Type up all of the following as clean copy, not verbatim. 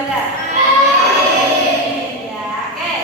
enggak? Ya, oke.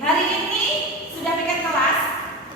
Hari ini sudah piket kelas?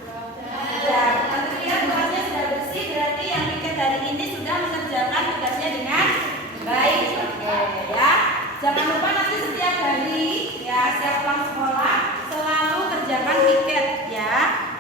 Sudah. Nanti lihat kelasnya sudah bersih, berarti yang piket hari ini sudah mengerjakan tugasnya dengan baik. Oke, ya. Jangan lupa nanti setiap hari ya, setiap pulang sekolah selalu kerjakan piket ya,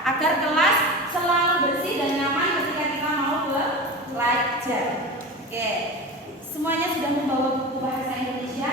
agar kelas selalu bersih dan nyaman ketika kita mau belajar. Oke. Semuanya sudah membawa buku bahasa Indonesia?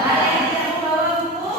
Ada yang tidak membawa buku?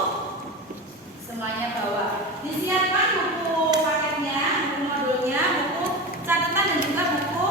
Semuanya bawa. Disiapkan buku paketnya, buku modulnya, buku catatan dan juga buku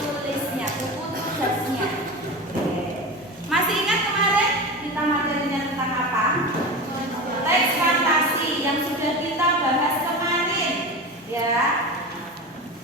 tulisnya, buku tugasnya. Oke. Masih ingat kemarin kita materinya tentang apa? Teks fantasi yang sudah kita bahas kemarin, ya.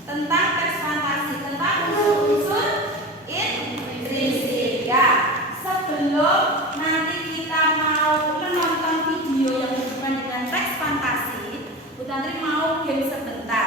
Tentang teks fantasi, tentang unsur-unsur intrinsik. Ya, sebelum nanti kita mau menonton video yang berhubungan dengan teks fantasi, Bu Tantri mau game sebentar.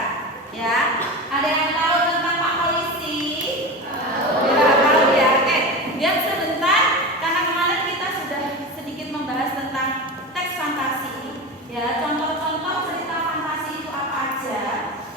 Ya, ada yang tahu tentang Pak Polisi? Tahu ya. Oke, game sebentar karena kemarin kita sudah sedikit membahas tentang teks fantasi. Ya, contoh-contoh cerita fantasi itu apa aja?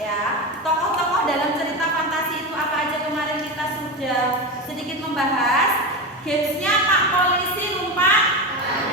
Ya, tokoh-tokoh dalam cerita fantasi itu apa aja kemarin kita sudah sedikit membahas. Gamesnya Pak Polisi lompat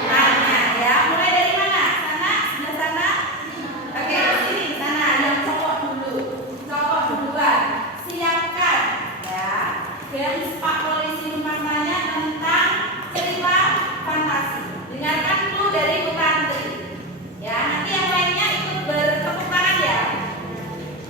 tanya ya. Mulai dari mana? Sana? Sebelah sana? Oke, sini sana. Yang cowok dulu. Cowok duluan. Siapkan ya. Games Pak Polisi lompat tanya tentang cerita fantasi. Dengarkan dulu dari Bu Tantri. Ya, nanti yang lainnya ikut bertepuk tangan ya.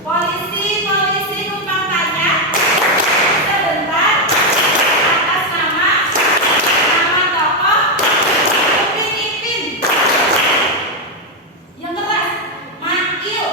Polisi numpang tanya sebentar atas nama tokoh Upin Ipin. Yang keras Makil.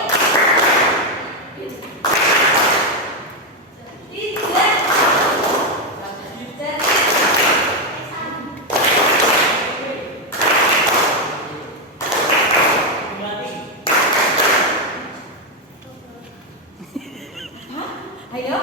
Ayo,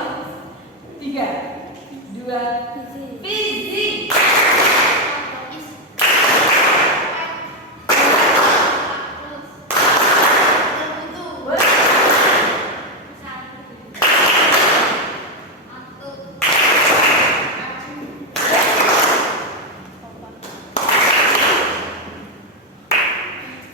3, 2, Fizi.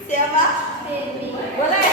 Siapa? Boleh.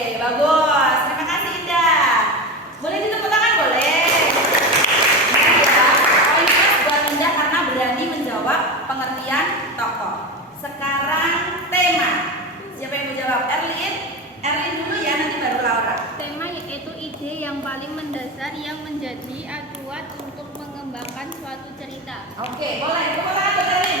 paling mendasar yang menjadi acuan untuk mengembangkan suatu cerita. Oke, boleh. Boleh dengerin.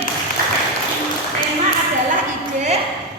Tema adalah ide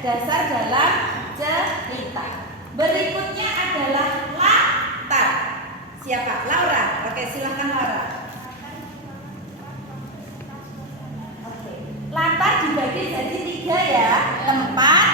dasar dalam cerita. Berikutnya adalah latar. Siapa? Laura. Oke, silakan Laura. Oke. Latar dibagi jadi 3 ya. Tempat,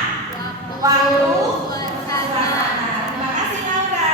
waktu, suasana. Terima kasih Laura.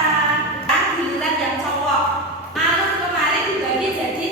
Giliran yang cowok. Alur kemarin dibagi jadi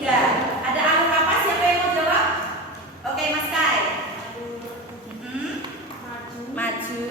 3. Ada alur apa? Siapa yang mau jawab? Oke, Mas Kai. Maju,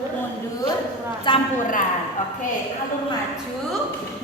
mundur, campuran. Oke, alur maju,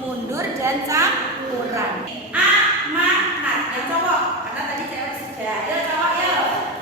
mundur dan campuran. Amanat yang cowok, karena tadi cewek sudah. Ayo cowok ya.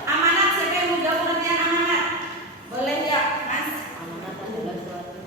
Amanat, siapa yang mau jawab pengertian amanat? Boleh ya, Mas? Amanat adalah suatu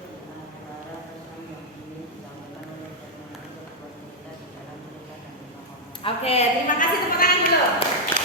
negara pesan yang disampaikan oleh bagaimana sebuah cerita di dalam cerita dan pemahaman. Oke, terima kasih, tepuk tangan dulu.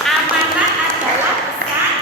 Amanat adalah pesan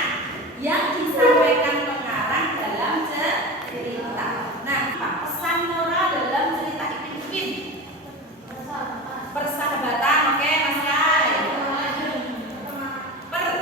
yang disampaikan pengarang dalam cerita. Nah, pesan moral dalam cerita Ipin. Persahabatan, oke Mas Kai.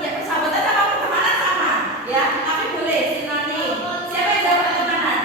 Ya, persahabatan sama pertemanan sama, ya. Tapi boleh sinonim. Siapa yang jawab pertemanan?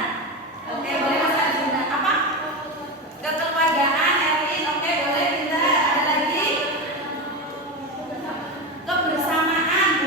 Oke, boleh Mas Arjuna. Apa? Kekeluargaan, Erwin. Oke, boleh. Kita ada lagi. Kebersamaan.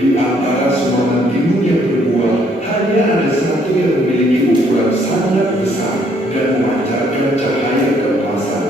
Di antara semua mentimun yang berbuah, hanya ada satu yang memiliki ukuran sangat besar dan memancarkan cahaya keemasan.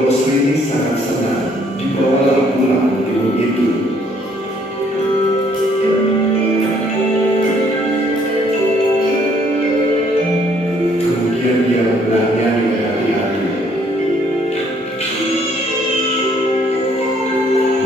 Bos Rini sangat senang dibawalah pulang mentimun itu. Kemudian dia membelahnya dengan hati-hati.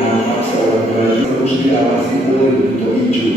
Nampak seorang bayi terus diawasi oleh buto hijau.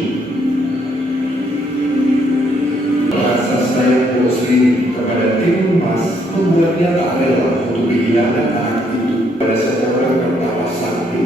Rasa sayang Bos Rini kepada timun emas membuatnya tak rela untuk kehilangan anak itu pada seorang pertama sakti.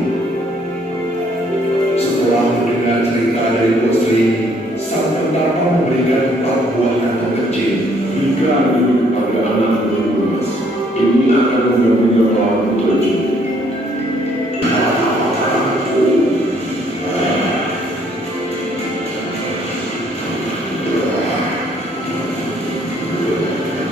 Setelah mendengar cerita dari Bos Rini, sang pertapa memberikan 4 buah kantong kecil. Jika diberi kepada anak timun emas, ini akan memberinya lawan petunjuk.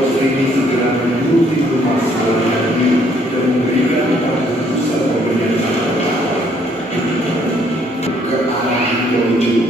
Bos Rini segera menyuruh timun emas melarikan diri dan memberikan 4 bungkusan pemberian sang pertapa ke arah buto hijau.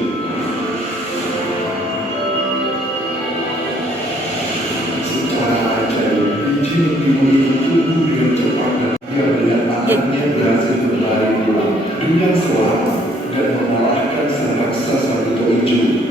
Secara ajaib, biji mentimun itu tumbuh dengan cepat dan dia dengan tangannya berhasil berlari pulang dengan selamat dan mengalahkan sang raksasa buto hijau.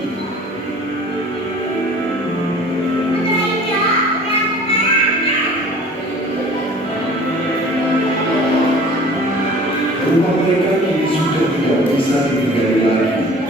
Rumah mereka kini sudah tidak bisa ditinggali lagi.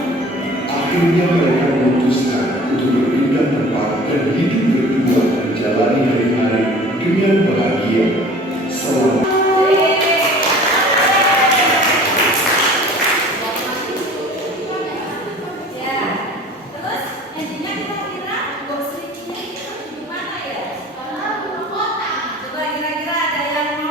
Akhirnya mereka memutuskan untuk berpindah tempat dan hidup berdua menjalani hari-hari dengan bahagia. Selamat. Ya, terus endingnya kita kira